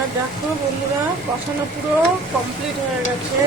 এবার দেখো বন্ধুরা, কষানো পুরো কমপ্লিট হয়ে গেছে।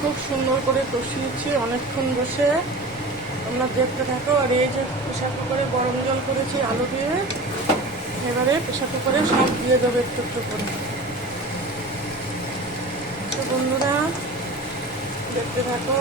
খুব সুন্দর করে কষিয়েছি অনেকক্ষণ বসে। তোমরা দেখতে থাকো। আর এই যে প্রেশার কুকারে গরম জল করেছি আলু দিয়ে, এবারে প্রেশার কুকারে সব দিয়ে দেবো একটু একটু করে। তো বন্ধুরা দেখতে থাকো,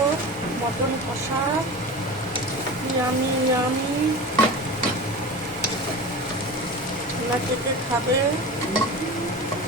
মটন কষা ইয়ামি ইয়ামি। তোমরা কে কে খাবে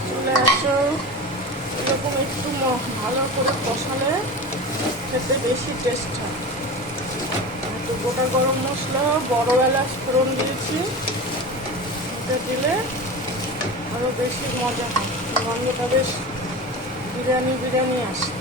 চলে আসো। এরকম একটু ভালো করে কষালে খেতে বেশি টেস্ট হয়। একটু গোটা গরম মশলা, বড় এলাচ ফোড়ন দিয়েছি, এটা দিলে আরও বেশি মজা হয়, গন্ধটা বেশ বিরিয়ানি বিরিয়ানি আসে।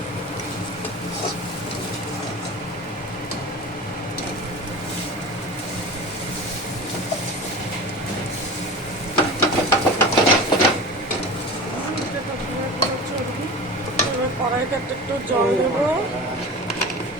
এবার কড়াইতে একটু জল দেবো,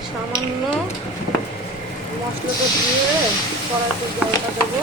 সামান্য মশলাটা দিয়ে কড়াইতে জলটা দেবো।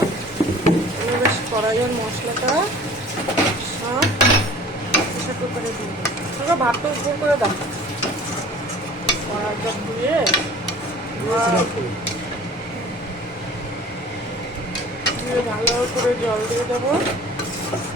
বেশ কড়াইয়ের মশলাটা সব প্রেশার কুকারে দিয়ে দেবো। তোমরা ভাতটা উপর করে দাও, কড়াইটা ধুয়ে ভালো করে জল দিয়ে দেবো।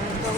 একদম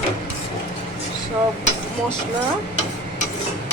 সব মশলা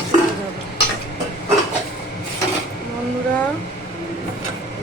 চলে যাবে। বন্ধুরা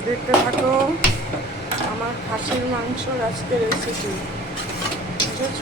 দেখতে থাকো আমার খাসির মাংসর আজকে রেসিপি, বুঝেছ?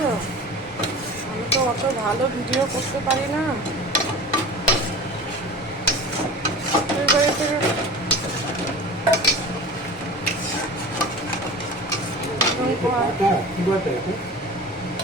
আমি তো অত ভালো ভিডিও করতে পারি না।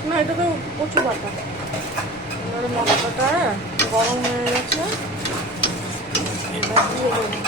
না, এটা তো কচু বাটা। এবারে মশলাটা গরম হয়ে গেছে, এবার দিয়ে দেবো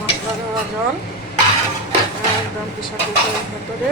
মশলা দেওয়া জল একদম প্রেশার কুকারের ভেতরে।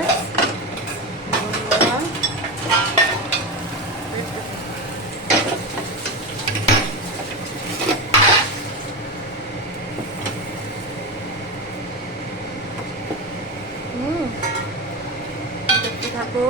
দেখতে থাকো।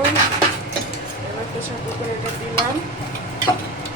এবার প্রেশার কুকারে এটা দিলাম,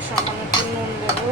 সামান্য একটু নুন দেবো।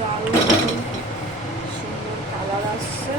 দারুণ সুন্দর কালার আসছে।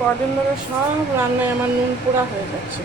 কদিন ধরে সব রান্নায় আমার নুন পোড়া হয়ে যাচ্ছে,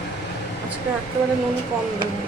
আজকে একেবারে নুন কম দেবো।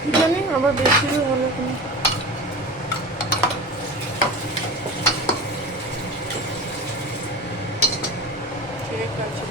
কি জানি আবার বেশি হলে কোনো ঠিক আছে।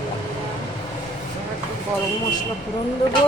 একটু গরম মশলা ফোড়ন দেবো।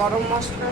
গরম মশলা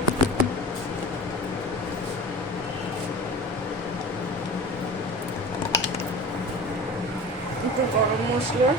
একটু গরম মশলা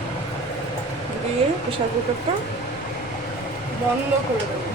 দিয়ে প্রেশার কুকারটা বন্ধ করে দেবো।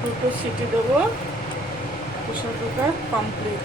দুটো সিটি দেবো, প্রেশার কুকার কমপ্লিট।